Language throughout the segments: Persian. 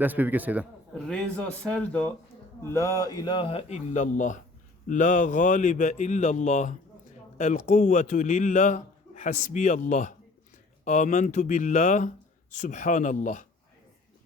دست بی سیدا رضا سردا لا إله إلا الله لا غالب إلا الله القوة لله حسبي الله آمنت بالله سبحان الله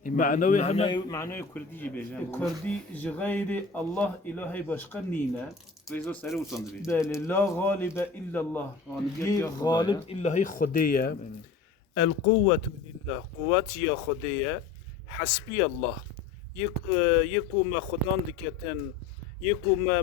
معنوي معنای کردی بیجن كردي غير الله إلهي باشقا نينا ریزا سر وساند بیجن بل لا غالب إلا الله يي غالب إلا هي خدية القوة لله قوتي يا خدية حسبي الله يكو ما خدان دكتن يكو ما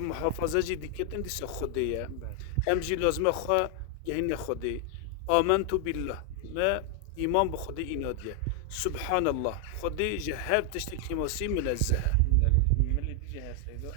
محافظة دكتن ديس خدية أمجي لازم خا يهين خدي آمنت بالله ما إيمان بخدي إنادية سبحان الله خدي جهاب تشتي كماسي منزه ملی دیجه هستیدا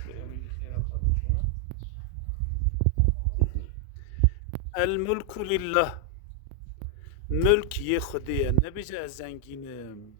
الملك لله ملك يه خديه نبيجي از زنگینم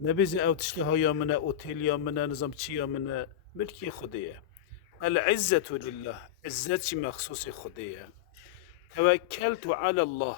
نبيجي او تشتي هايا منه اوتيل يا منه نظام چي يا منه ملك يه خديه العزة لله عزتي مخصوص خديه توكلت على الله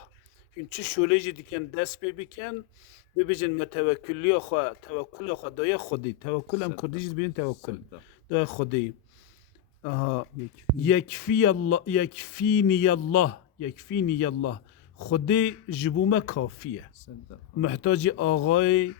این چه شولیجی دیکن دست ببیکن ببیجن متوکلی خوا توکل خوا دای خودی توکل هم کردیش ببین توکل دای خودی یکفی الله یکفینی الله خودی جبومه کافیه محتاج آقای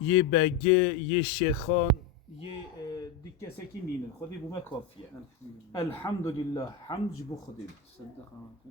یه بگه یه شیخان یه دیکسه کی نینه خودی بومه کافیه الحمدلله حمد جبو خودی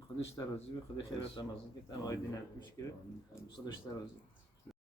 خودش ترازی به خودش خیرات نمازی که تنهایی دینه پیش گره خودش ترازی